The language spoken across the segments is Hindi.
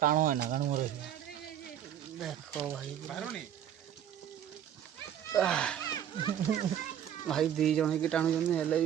टाणो है ना कण मोर देखो भाई भाई दी जन की टाणु हेले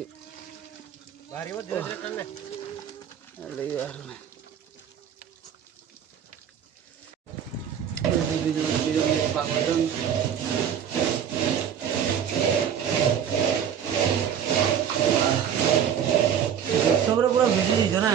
सब पूरा भिजी ना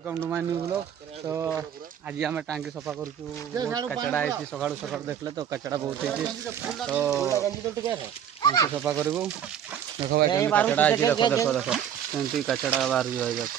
welcome to my new blog. तो आज आम टांकी सफा करूँ कचड़ा है सका सका देखले तो कचड़ा बहुत है तो टांकी सफा करूँ देख भाई कचड़ा है देख देख देख कमी कचड़ा बाहर जाए देख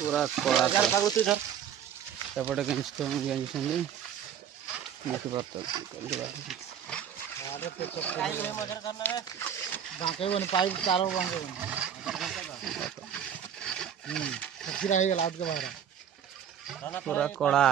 पूरा कड़ा सेपटे गेंजी पाइप तार पूरा कड़ा पूरा कड़ा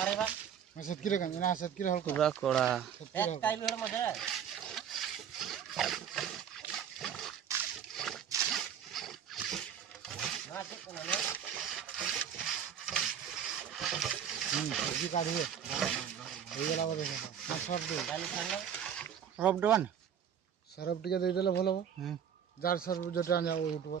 सरफ टे देदेले भल हम जार सरफ जो यूट्यूबर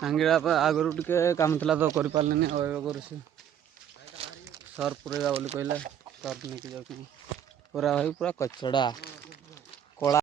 टांगीड़ा आगुरी टे काम था तो कर पारे कर सर्फ पूरा बोली कहला सर्फ नहीं जाऊँ पूरा भाई पूरा कचड़ा कला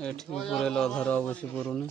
पूरे अधर बस पुरुनी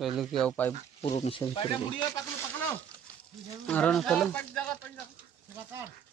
कहलु कि पाइप पुरुनी से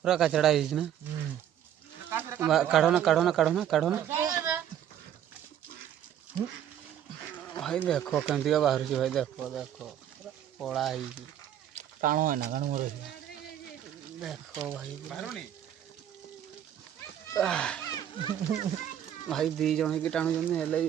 पूरा कचड़ा है काढ़ना काढ़ना काढ़ना काढ़ना भाई देखो कमी बाहर भाई देखो देखो कड़ा टाणो है ना कण मोर देखो भाई भाई दी जन की टाणु हेले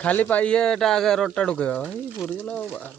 खाली पाइए रोटा ढुके भाई पूरी गला बाहर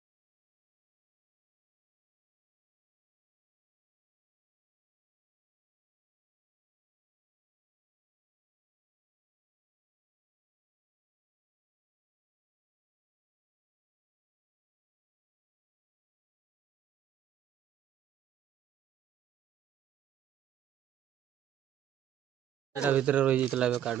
भीतर रही काढ़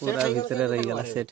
पूरा भीतर रही गला सेट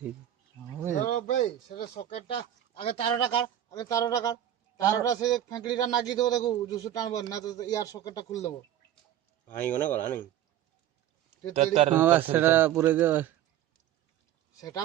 भाई से सकेटा आगे तारटा काट आगे तारटा काट तारटा से फेंकड़ीटा नागी देबो देखो जुसु टाणबो ना तो यार सकेटा खुल देबो भाई गने गला नहीं हां सेटा पूरे दे सेटा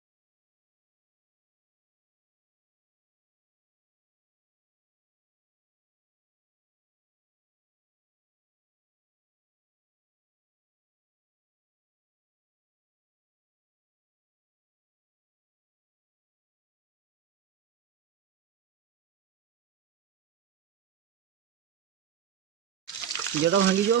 जेटा भांगी जाओ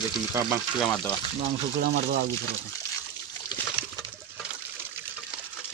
देखिए बांसुला मार दवा आगु थरो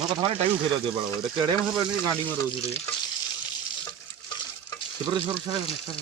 मो कथा माने टाइम फेर दे बड़ो केड़े में सब गाड़ी में रहू रे सिपर सर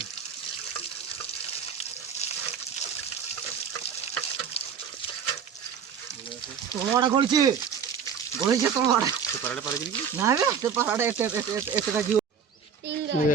ତଳଆଡେ ଗଳିଛି ତଳଆଡେ ନାଇଁ ବେ ସେ ପାହାଡ ଏତେ ଲାଗିବ।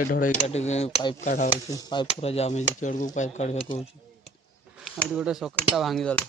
ଢଳେଇ କାଟିକି ପାଇପ୍ କାଢା ହଉଛି। ପାଇପ୍ ପୁରା ଜାମ୍ ହେଇଛି ଆଡ଼କୁ ପାଇପ୍ କାଢିବାକୁ ହଉଛି। ଏଠି ଗୋଟେ ସକେଟଟା ଭାଙ୍ଗିଦେଲା।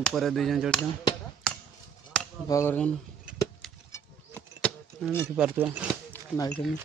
ଉପରେ ଦୁଇ ଜଣ ଚଢ଼ିଛନ୍ତି ସଫା କରୁଛନ୍ତି। ଦେଖିପାରୁଥିବା ନାଇଛନ୍ତି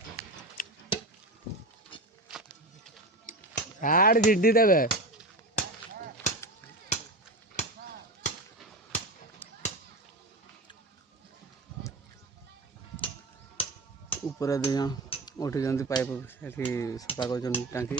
ଛାଡ଼ ଝିଡି ଦେବେ। ଉପରେ ଦୁଇ ଜଣ ଉଠିଛନ୍ତି ପାଇପ୍ ଏଠି ସଫା କରୁଛନ୍ତି ଟାଙ୍କି।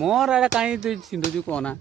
ମୋର ଆଡ଼େ କାହିଁ ତୁ ଛିଣ୍ଡୁଛୁ କହନା।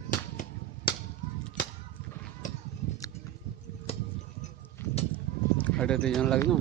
ଏଠି ଦୁଇ ଜଣ ଲାଗିଛ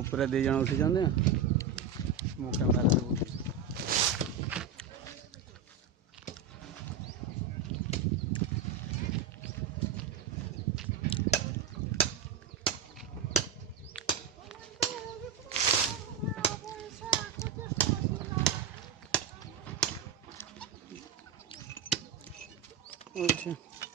ଉପରେ ଦୁଇ ଜଣ ଉଠିଛନ୍ତି। ମୁଁ କ୍ୟାମେରା ଦେଖୁଛି।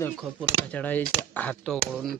ଦେଖ ପୁରା ଚढ़ା ଯାଇଛି ହାତ ଗୋଡ଼ୁନି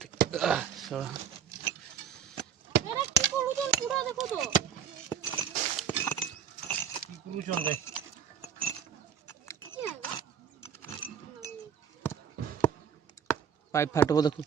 ପାଇପ୍ ଫାଟିବ ଦେଖୁ।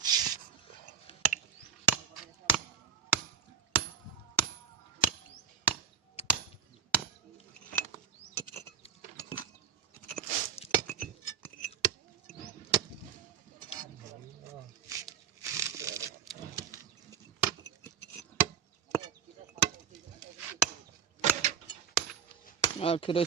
आखिर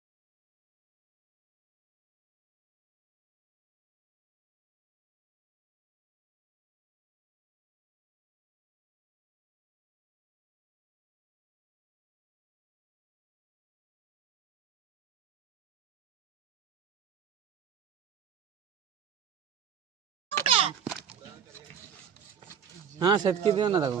हाँ सेतकी दियो ना देखो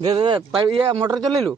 दे दे पाइप ये मोटर चलेलु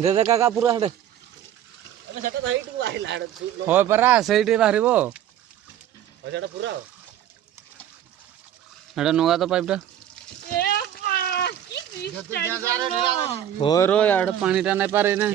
दे दे काका पूरा हटे हो परा सेठी बाहरिबो सेटा पूरा एटा नगा तो पाइपटा हो रो यार पानी टा नहीं पारे ना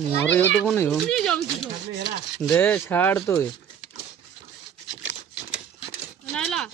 मोर यूट्यूब नहीं हो दे छाड़ तो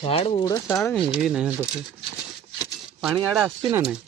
छाड़ उड़ा छाड़ नहीं नहीं तो पानी आड़ा आसी ना नहीं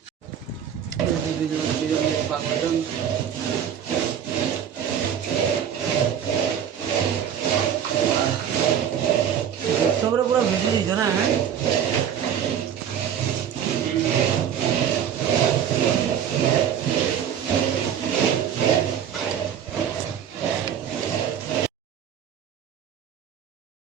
सब पूरा भिजी जाइए ना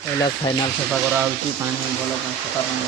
पहला फाइनल सफा करा होती पानी भल सफा पानी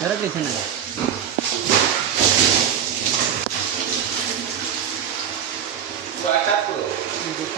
मारा किसी ना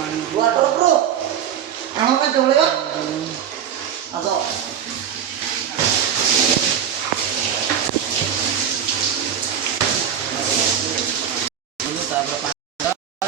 पानी वाटर प्रो आनो का चलेगा आसो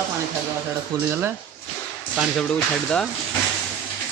पानी छाड़देवा से फुल गले पानी सब को छाड़देवा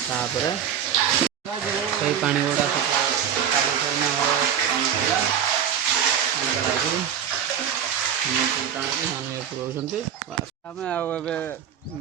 तापर पानी गुड़ा आम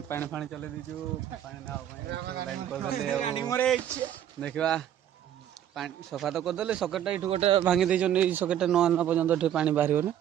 पानी फाणी चल दीचु देखा सफा तो करदे सकेटा ये गोटे भांगी देते सकेटा न आना पर्यटन ये पानी बाहर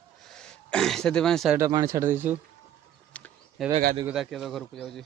से साइड पानी छाड़ देचु एवं गाधी गुदा किए तो घर को जाऊँगी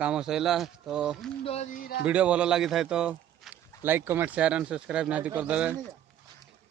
काम सैला तो वीडियो भल लगी था तो like comment share and subscribe निहाती करदे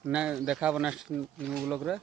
ना देखा नेक्स्ट न्यू ब्लॉग रे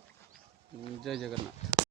जय जगन्नाथ।